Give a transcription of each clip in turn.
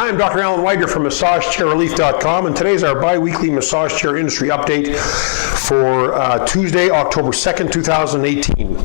Hi, I'm Dr. Alan Wiger from MassageChairRelief.com, and today's our bi-weekly massage chair industry update for Tuesday, October 2nd, 2018.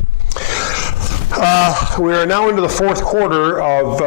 We are now into the fourth quarter of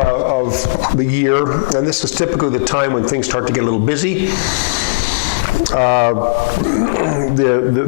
the year, and this is typically the time when things start to get a little busy.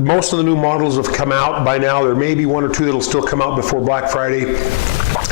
Most of the new models have come out by now. There may be one or two that'll still come out before Black Friday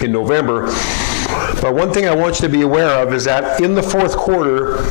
in November. But one thing I want you to be aware of is that in the fourth quarter,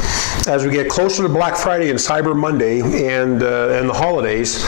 as we get closer to Black Friday and Cyber Monday and the holidays,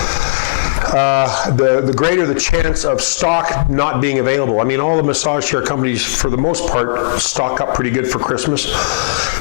the greater the chance of stock not being available. I mean, all the massage chair companies, for the most part, stock up pretty good for Christmas.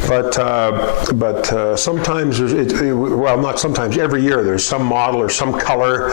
But sometimes, well, not sometimes, every year there's some model or some color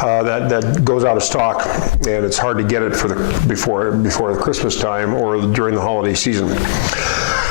that goes out of stock, and it's hard to get it for before the Christmas time or during the holiday season.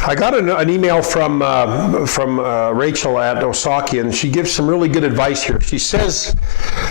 I got an email from Rachel at Osaki, and she gives some really good advice here. She says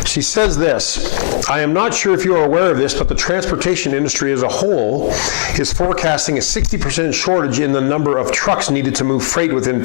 this: I am not sure if you are aware of this, but the transportation industry as a whole is forecasting a 60% shortage in the number of trucks needed to move freight within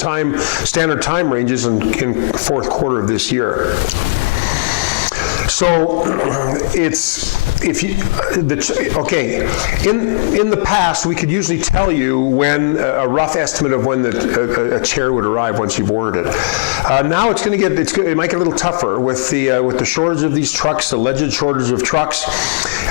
standard time ranges in fourth quarter of this year. So in the past we could usually tell you when a rough estimate of when a chair would arrive once you've ordered it. Now it might get a little tougher with the shortage of these trucks, alleged shortage of trucks,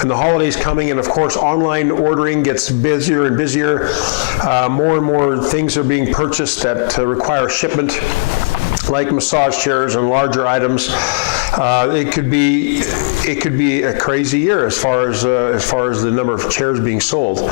and the holidays coming, and of course online ordering gets busier and busier. More and more things are being purchased that require shipment, like massage chairs and larger items. It could be a crazy year as far as the number of chairs being sold.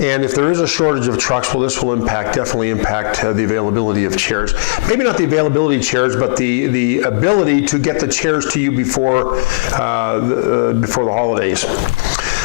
And if there is a shortage of trucks, well, this will definitely impact the availability of chairs. Maybe not the availability of chairs, but the ability to get the chairs to you before the holidays.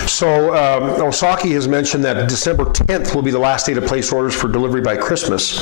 So Osaki has mentioned that December 10th will be the last day to place orders for delivery by Christmas.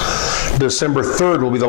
December 3rd will be the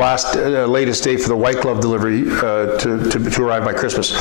latest day for the white glove delivery to arrive by Christmas.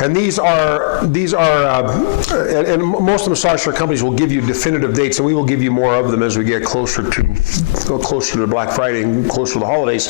And these are and most of the massage chair companies will give you definitive dates, and we will give you more of them as we get closer to Black Friday and closer to the holidays.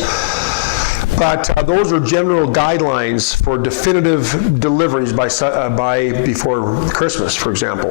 But those are general guidelines for definitive deliveries before Christmas, for example.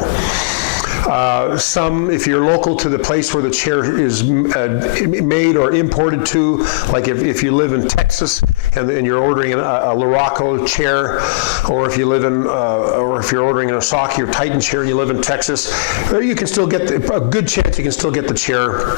If you're local to the place where the chair is made or imported to, like if you live in Texas and you're ordering a LaRocco chair, or if you're ordering an Osaki or Titan chair and you live in Texas, you can still get a good chance you can still get the chair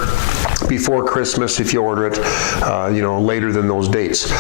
before Christmas if you order it, later than those dates.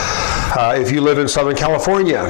If you live in Southern California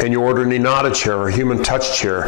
and you order an Inada chair or a human touch chair,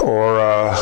or a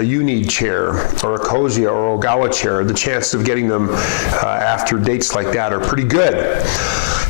Unide chair, or a Kozia or Ogawa chair, the chances of getting them after dates like that are pretty good.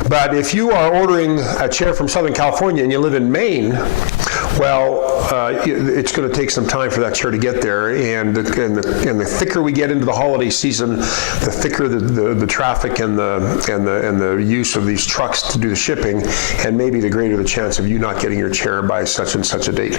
But if you are ordering a chair from Southern California and you live in Maine, well, it's going to take some time for that chair to get there, and the thicker we get into the holiday season, the thicker the traffic and the use of these trucks to do the shipping, and maybe the greater the chance of you not getting your chair by such and such a date.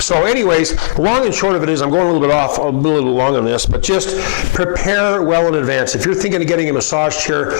So anyways, long and short of it is, I'm going a little long on this, but just prepare well in advance. If you're thinking of getting a massage chair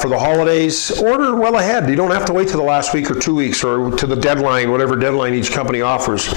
for the holidays, order well ahead. You don't have to wait till the last week or 2 weeks or to the deadline, whatever deadline each company offers.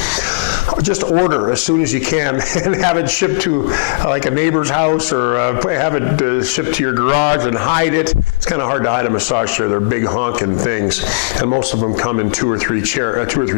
Just order as soon as you can and have it shipped to like a neighbor's house, or have it shipped to your garage and hide it. It's kind of hard to hide a massage chair. They're big honking things, and most of them come in two or three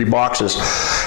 boxes.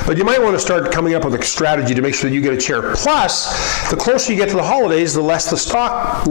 But you might want to start coming up with a strategy to make sure that you get a chair. Plus, the closer you get to the holidays, the less the stock, the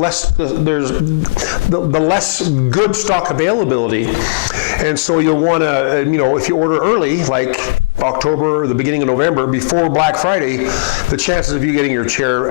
less good stock availability. And so you'll want to, if you order early, like October or the beginning of November, before Black Friday, the chances of you getting your chair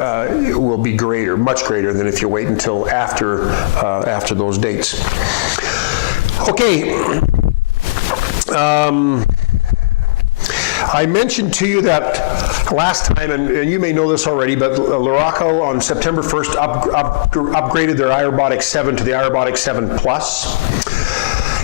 will be greater, much greater than if you wait until after those dates. Okay. I mentioned to you that last time, and you may know this already, but LaRocco on September 1st upgraded their iRobotics 7 to the iRobotics 7 Plus.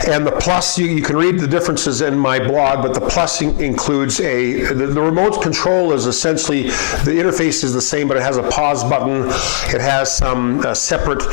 And the plus, you can read the differences in my blog, but the plus includes the remote control is essentially, the interface is the same, but it has a pause button. It has some separate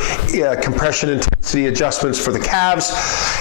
compression intensity adjustments for the calves,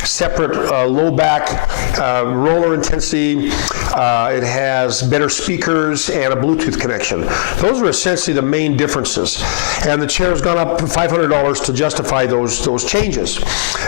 separate low back roller intensity. It has better speakers and a Bluetooth connection. Those are essentially the main differences. And the chair has gone up $500 to justify those changes.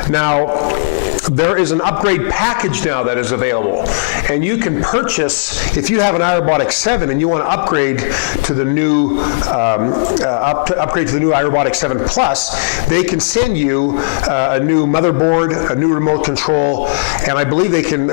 Now, there is an upgrade package now that is available, and you can purchase, if you have an iRobotics 7 and you want to upgrade to the new upgrade to the new iRobotics 7 Plus, they can send you a new motherboard, a new remote control, and I believe they can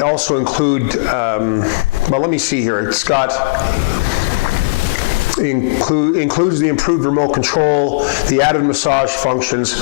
also include. Well, let me see here. It's got. Includes the improved remote control, the added massage functions,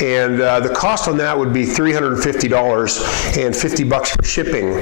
and the cost on that would be $350 and $50 for shipping.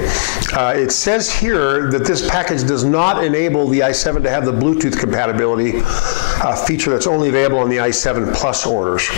It says here that this package does not enable the i7 to have the Bluetooth compatibility feature that's only available on the i7 Plus orders.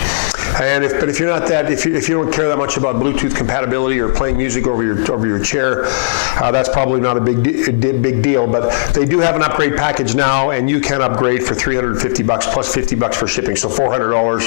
And if you're not that, if you don't care that much about Bluetooth compatibility or playing music over your chair, that's probably not a big deal. But they do have an upgrade package now, and you can upgrade for $350 plus $50 for shipping, so $400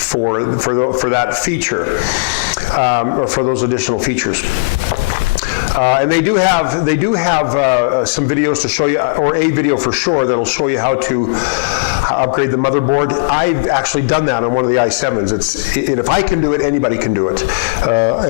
for that feature, or for those additional features. And they do have some videos to show you, or a video for sure, that'll show you how to upgrade the motherboard. I've actually done that on one of the i7s. And if I can do it, anybody can do it.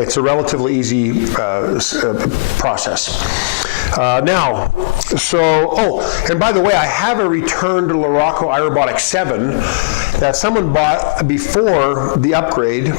It's a relatively easy process. And by the way, I have a returned LaRocco iRobotics 7 that someone bought before the upgrade.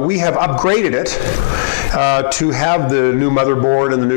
We have upgraded it to have the new motherboard and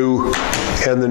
the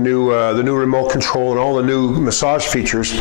new remote control and all the new massage features,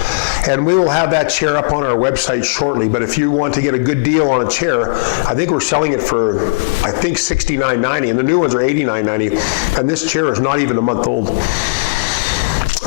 and we will have that chair up on our website shortly. But if you want to get a good deal on a chair, I think we're selling it for, I think, $69.90, and the new ones are $89.90, and this chair is not even a month old.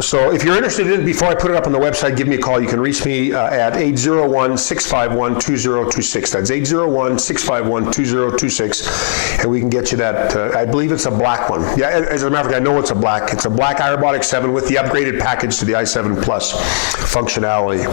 So if you're interested in it, before I put it up on the website, give me a call. You can reach me at 801-651-2026. That's 801-651-2026, and we can get you that. I believe it's a black one. Yeah, as a matter of fact, I know it's a black. It's a black iRobotics 7 with the upgraded package to the i7 Plus functionality.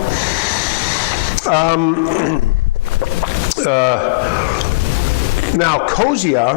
Now, Cosia.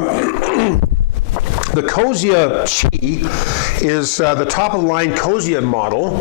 The Cosia Chi is the top-of-the-line Cosia model,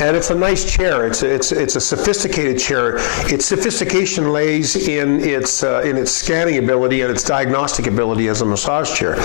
and it's a nice chair. It's a sophisticated chair. Its sophistication lays in its scanning ability and its diagnostic ability as a massage chair,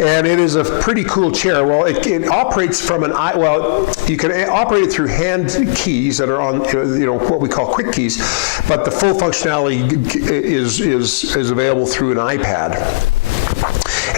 and it is a pretty cool chair. Well, it operates from you can operate it through hand keys that are on what we call quick keys, but the full functionality is available through an iPad.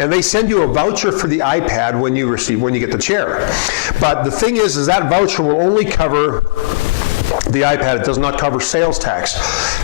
And they send you a voucher for the iPad when you get the chair. But the thing is that voucher will only cover the iPad. It does not cover sales tax.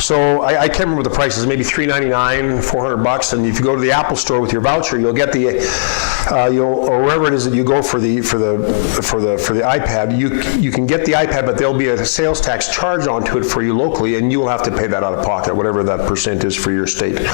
So I can't remember the prices, maybe $399, $400, and if you go to the Apple Store with your voucher, you'll get or wherever it is that you go for the iPad, you can get the iPad, but there'll be a sales tax charge onto it for you locally, and you will have to pay that out of pocket, whatever that percent is for your state.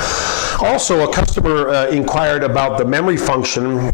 Also, a customer inquired about the memory function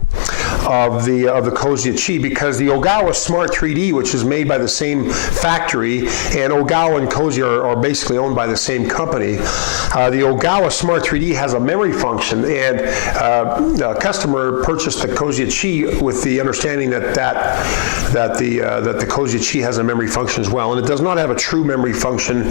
of the Cosia Chi, because the Ogawa Smart 3D, which is made by the same factory, and Ogawa and Cosia are basically owned by the same company. The Ogawa Smart 3D has a memory function, and a customer purchased the Cosia Chi with the understanding that the Cosia Chi has a memory function as well, and it does not have a true memory function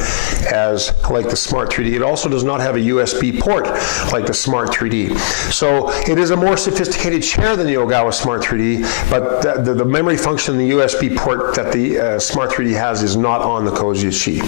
like the Smart 3D. It also does not have a USB port like the Smart 3D. So it is a more sophisticated chair than the Ogawa Smart 3D, but the memory function in the USB port that the Smart 3D has is not on the Cosia Chi.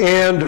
And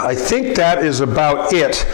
I think that is about it.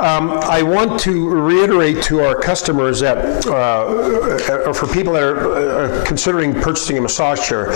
I want to reiterate to our customers that, or for people that are considering purchasing a massage chair,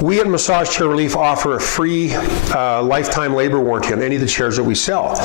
we at Massage Chair Relief offer a free lifetime labor warranty on any of the chairs that we sell.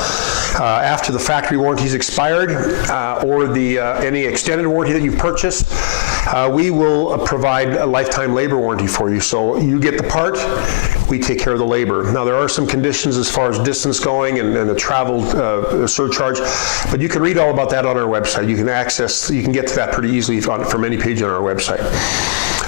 After the factory warranty is expired, or any extended warranty that you've purchased, we will provide a lifetime labor warranty for you. So you get the part, we take care of the labor. Now there are some conditions as far as distance going and a travel surcharge, but you can read all about that on our website. You can get to that pretty easily from any page on our website.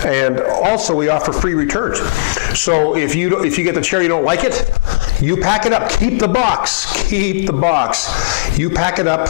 And also we offer free returns. So if you get the chair, you don't like it, you pack it up, keep the box, you pack it up,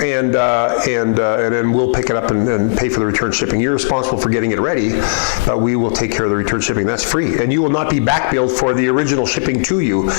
and then we'll pick it up and pay for the return shipping. You're responsible for getting it ready, but we will take care of the return shipping. That's free, and you will not be back billed for the original shipping to you.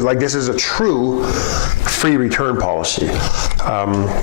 Like, this is a true free return policy.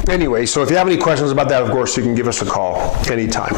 Anyway, so if you have any questions about that, of course, you can give us a call anytime.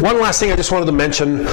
One last thing I just wanted to mention,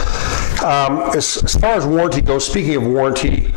as far as warranty goes, speaking of warranty,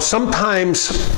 sometimes,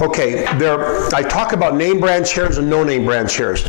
okay, I talk about name brand chairs and no name brand chairs.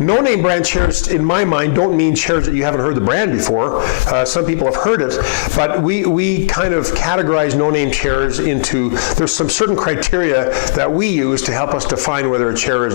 No name brand chairs, in my mind, don't mean chairs that you haven't heard the brand before. Some people have heard it, but we kind of categorize no name chairs into, there's some certain criteria that we use to help us define whether a chair is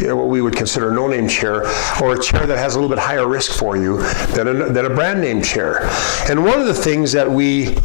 what we would consider a no name chair, or a chair that has a little bit higher risk for you than a brand name chair. And one of the things that we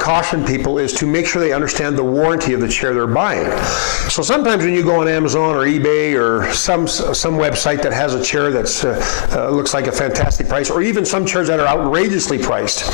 caution people is to make sure they understand the warranty of the chair they're buying. So sometimes when you go on Amazon or eBay or some website that has a chair that's looks like a fantastic price, or even some chairs that are outrageously priced,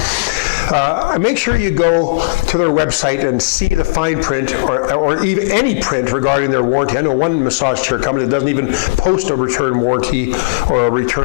make sure you go to their website and see the fine print or even any print regarding their warranty. I know one massage chair company that doesn't even post a return warranty or a warranty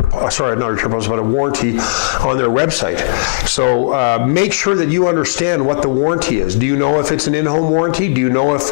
on their website. So make sure that you understand what the warranty is. Do you know if it's an in-home warranty? Do you know if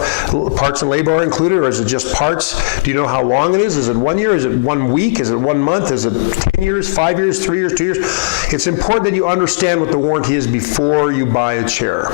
parts and labor are included, or is it just parts? Do you know how long it is? Is it 1 year? Is it 1 week? Is it 1 month? Is it 10 years, 5 years, 3 years, 2 years? It's important that you understand what the warranty is before you buy a chair.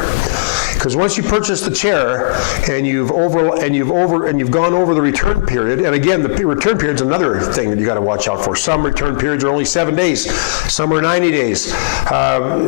Because once you purchase the chair and you've gone over the return period, and again, the return period is another thing that you got to watch out for. Some return periods are only 7 days, some are 90 days,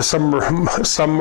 some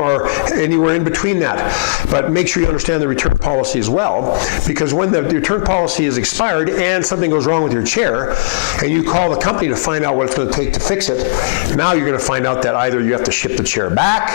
are anywhere in between that. But make sure you understand the return policy as well, because when the return policy is expired and something goes wrong with your chair, and you call the company to find out what it's going to take to fix it, now you're going to find out that either you have to ship the chair back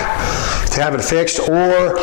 to have it fixed, or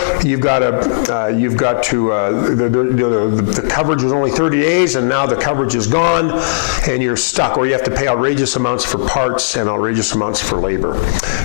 the coverage was only 30 days and now the coverage is gone and you're stuck, or you have to pay outrageous amounts for parts and outrageous amounts for labor.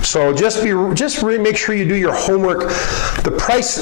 So just really make sure you do your homework. The price,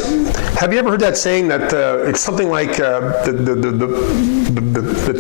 have you ever heard that saying that it's something like the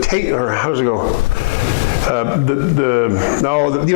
taste, or how does it go?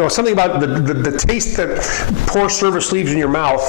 Something about the taste that poor service leaves in your mouth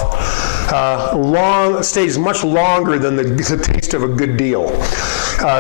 stays much longer than the taste of a good deal.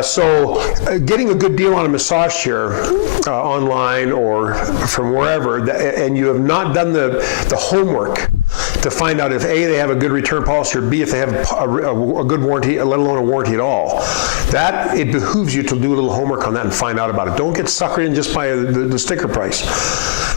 So getting a good deal on a massage chair online or from wherever, and you have not done the homework to find out if A, they have a good return policy, or B, if they have a good warranty, let alone a warranty at all, that it behooves you to do a little homework on that and find out about it. Don't get suckered in just by the sticker price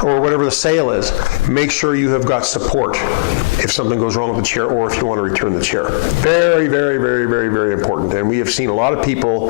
or whatever the sale is. Make sure you have got support if something goes wrong with the chair, or if you want to return the chair. Very, very, very, very, very important. And we have seen a lot of people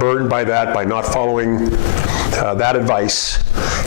burned by that, by not following that advice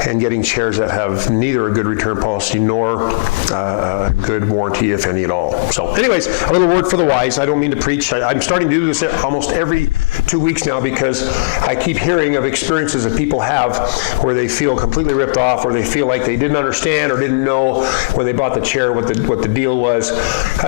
and getting chairs that have neither a good return policy nor a good warranty, if any at all. So anyways, a little word for the wise. I don't mean to preach. I'm starting to do this almost every 2 weeks now, because I keep hearing of experiences that people have where they feel completely ripped off, or they feel like they didn't understand or didn't know when they bought the chair what the deal was.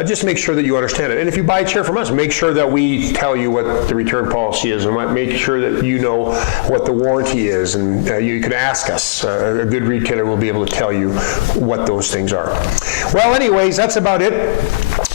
Just make sure that you understand it. And if you buy a chair from us, make sure that we tell you what the return policy is, and make sure that you know what the warranty is, and you can ask us. A good retailer will be able to tell you what those things are. Well, anyways, that's about it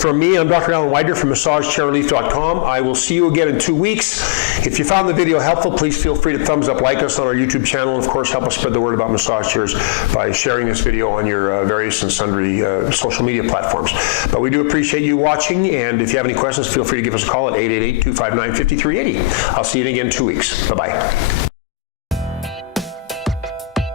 from me. I'm Dr. Alan Wider from MassageChairRelief.com. I will see you again in 2 weeks. If you found the video helpful, please feel free to thumbs up, like us on our YouTube channel, and of course help us spread the word about massage chairs by sharing this video on your various and sundry social media platforms. But we do appreciate you watching, and if you have any questions, feel free to give us a call at 888-259-5380. I'll see you again in 2 weeks. Bye-bye.